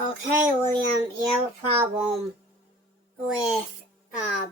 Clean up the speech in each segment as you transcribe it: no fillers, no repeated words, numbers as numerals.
Okay, William, you have a problem with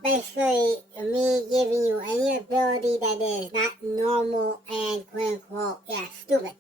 basically me giving you any ability that is not normal and quote-unquote, stupid.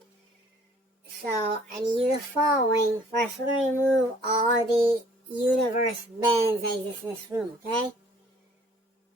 So, I need you the following. First, we're going to remove all the universe bends that exist in this room, okay?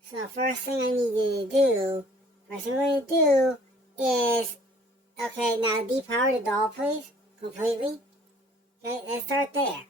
So, first thing I need you to do, is, okay, now depower the doll, please, completely. Okay, let's start there.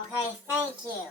Okay, thank you.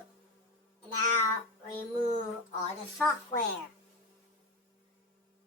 Now remove all the software.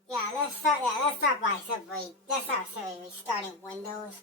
Let's start by simply restarting Windows.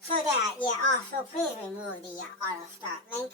So that, also please remove the auto start link.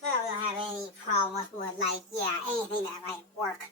So that we don't have any problems with anything that might work.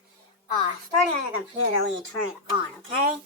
Starting on your computer when you turn it on, okay?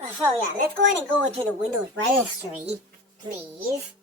Let's go ahead and go into the Windows registry, please.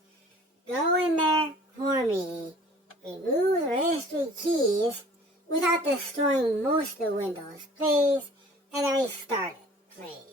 Go in there for me. Remove the registry keys without destroying most of the windows, please. And then restart it, please.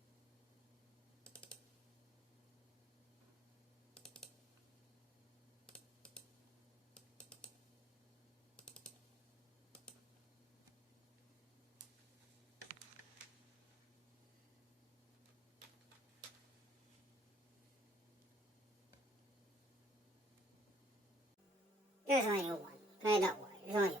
There's only one. Okay, don't worry. There's only one.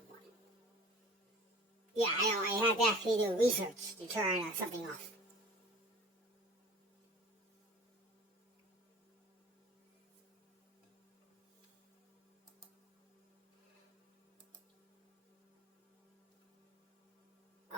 Yeah, I know. I had to actually do research to turn something off.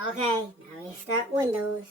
Okay, now restart Windows.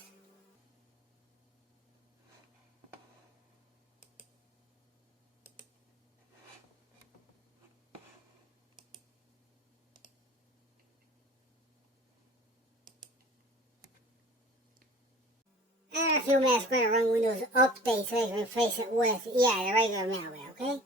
And in a few minutes, we're going to run Windows Update so they can replace it with, the regular malware, okay?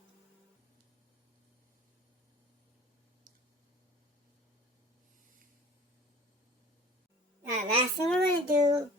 Now, the last thing we're going to do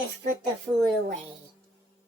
is put the food away.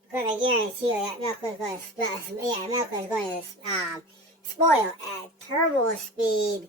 Because I guarantee you that milk is going to spoil at turbo speed.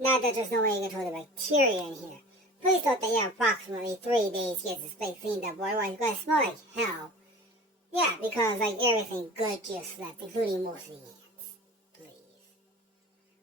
Not that there's no way to control the bacteria in here. Please note that you have approximately 3 days to get this place cleaned up, or otherwise it's going to smell like hell. Yeah, because everything good just left, including most of the ants. Please.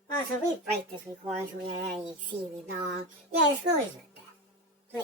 Also, if we break this recording so we have any exceedingly long, disclosure with that. Please.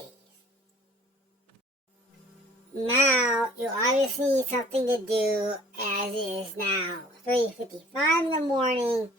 Now, you obviously need something to do, as it is now 3:55 in the morning,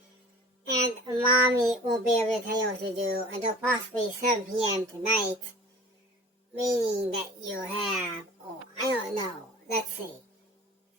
and mommy won't be able to tell you what to do until possibly 7 p.m. tonight, meaning that you have, I don't know, let's see,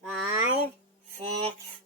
5, 6,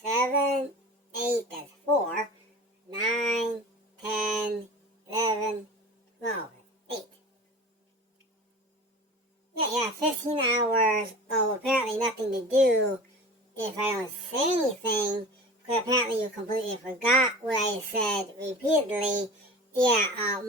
7, 8, that's 4, 9, 10, 11, 12, 8. 15 hours of apparently nothing to do if I don't say anything, because apparently you completely forgot what I said repeatedly,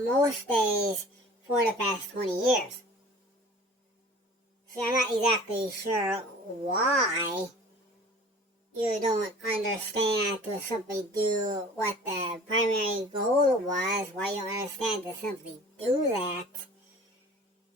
most days for the past 20 years. See, I'm not exactly sure why you don't understand to simply do what the primary goal was, why you don't understand to simply do that,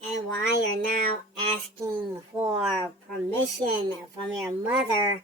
and why you're now asking for permission from your mother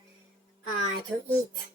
to eat.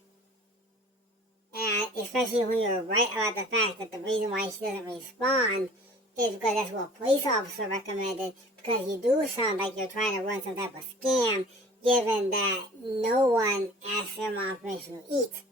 And especially when you're right about the fact that the reason why she doesn't respond is because that's what a police officer recommended, because you do sound like you're trying to run some type of scam, given that no one asked their mom permission to eat.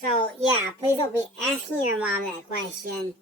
So, yeah, please don't be asking your mom that question,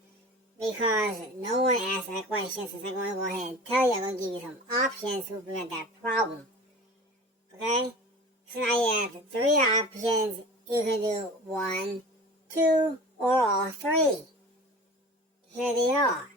because no one asked that question, since I'm going to go ahead and tell you, I'm going to give you some options to prevent that problem. Okay? So now you have 3 options. You can do 1, 2, or all 3. Here they are.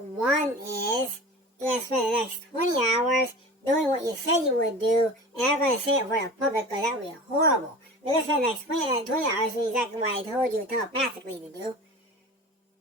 1 is, you're going to spend the next 20 hours doing what you said you would do, and I'm going to say it for the public because that would be horrible. You're going to spend the next 20 hours doing exactly what I told you telepathically to do.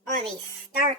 Or they start.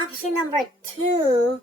Option number 2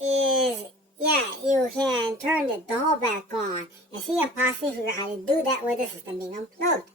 is, yeah, you can turn the doll back on and see and possibly figure out how to do that with the system being unplugged.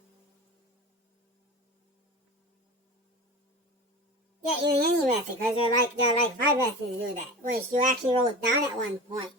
Yeah, using any method, because there are like 5 methods to do that, which you actually wrote down at one point.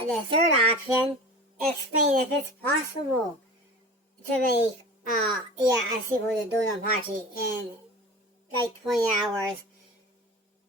The third option, explain if it's possible to make, a sequel to Doodle Party in like 20 hours.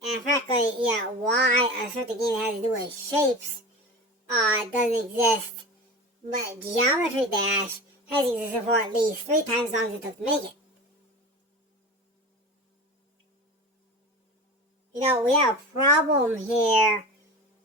And frankly, yeah, why a certain game has to do with shapes, doesn't exist. But Geometry Dash has existed for at least 3 times as long as it took to make it. You know, we have a problem here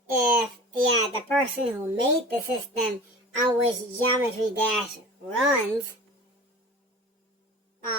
if, the person who made the system on which Geometry Dash runs,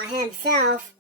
himself,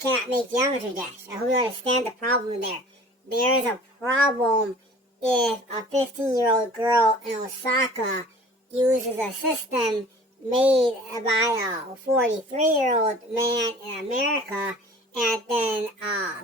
can't make Geometry Dash. I hope you understand the problem there. There is a problem if a 15-year-old girl in Osaka uses a system made by a 43-year-old man in America, and then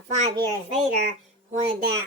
5 years later, when that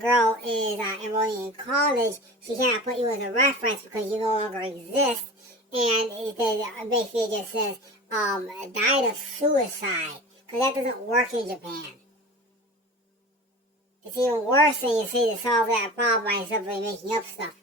girl is enrolling in college, she cannot put you as a reference because you no longer exist, and it basically just says died of suicide, because that doesn't work in Japan. It's even worse than you see to solve that problem by simply making up stuff.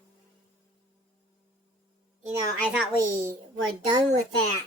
You know, I thought we were done with that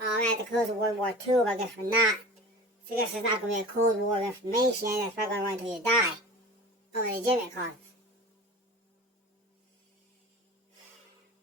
at the close of World War II, but I guess we're not. So I guess there's not going to be a Cold War of information that's probably going to run until you die. Of legitimate causes.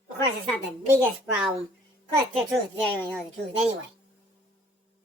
Of course, it's not the biggest problem. Of course, the truth is everyone knows the truth anyway.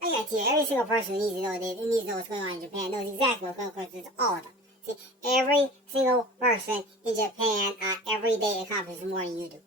I guarantee you, every single person who needs to know what's going on in Japan knows exactly what's going on. Of course, it's all of them. See, every single person in Japan every day accomplishes more than you do.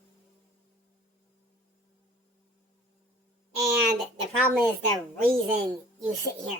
And the problem is the reason you sit here.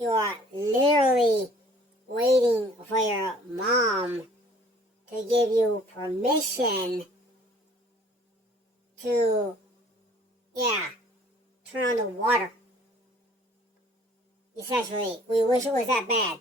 You are literally waiting for your mom to give you permission to, turn on the water. Essentially, we wish it was that bad.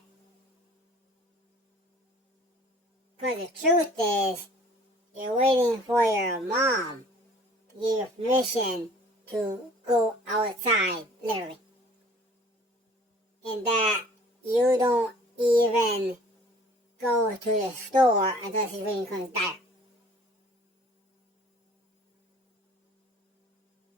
Because the truth is, you're waiting for your mom to give you permission to go outside, literally. And that you don't even go to the store until the situation becomes dire.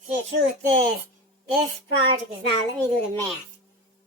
See, the truth is, this project is now, let me do the math,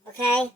okay?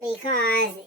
Because,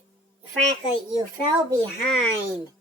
frankly, you fell behind.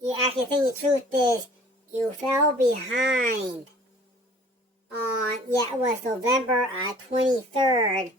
You actually think the truth is, you fell behind on, it was November 23rd,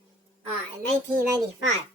1995.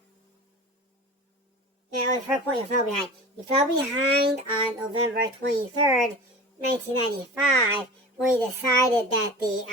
Yeah, it was the first point you fell behind. You fell behind on November 23rd, 1995, when you decided that the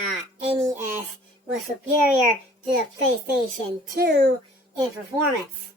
NES was superior to the PlayStation 2 in performance.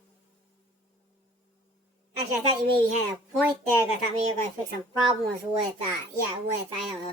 Actually, I thought you maybe had a point there, because I thought maybe you were going to fix some problems with,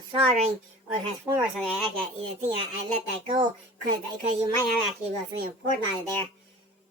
soldering or transformer or something. I let that go, because you might have actually built something important on it there.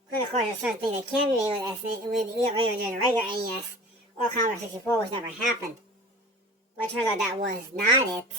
Because, of course, there's certain things that can be made with the regular NES or Commodore 64, which never happened. But it turns out that was not it.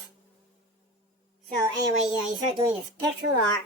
So, anyway, you start doing this pixel art.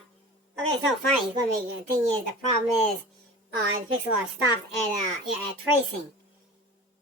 Okay, it's not fine. It's going to make, the thing is, the problem is, the pixel art stopped at tracing.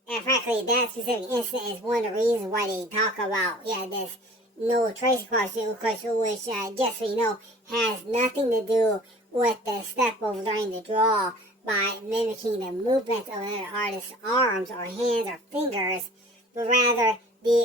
And frankly, that specific incident is one of the reasons why they talk about, this no trace across, which, just so you know, has nothing to do with the step of learning to draw, by mimicking the movements of another artist's arms or hands or fingers, but rather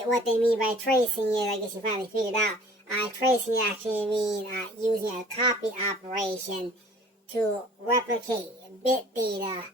what they mean by tracing is, I guess you finally figured out, tracing actually means using a copy operation to replicate bit data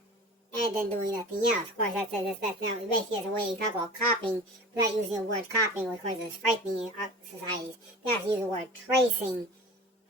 and then doing nothing else. Of course, that's now basically as a way you talk about copying, without using the word copying, which of course is frightening in art societies. They have to use the word tracing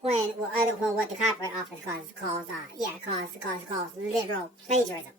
when what the Copyright Office calls literal plagiarism.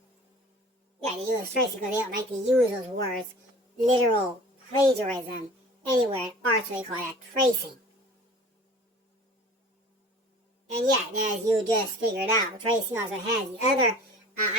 Yeah, they use tracing because they don't like to use those words, literal plagiarism, anywhere in art, so they call that tracing. And yeah, as you just figured out, tracing also has the other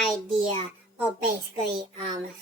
idea of basically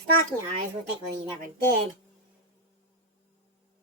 stalking artists, which thankfully you never did,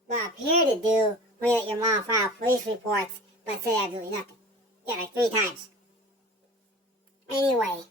but appear to do when you let your mom file police reports but say absolutely nothing. Yeah, like 3 times. Anyway.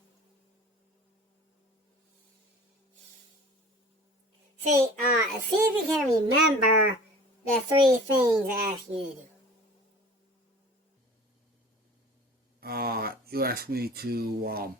See if you can remember the 3 things I asked you to do. You asked me to,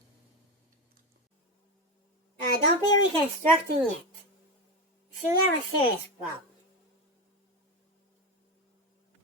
don't be reconstructing it. See, we have a serious problem.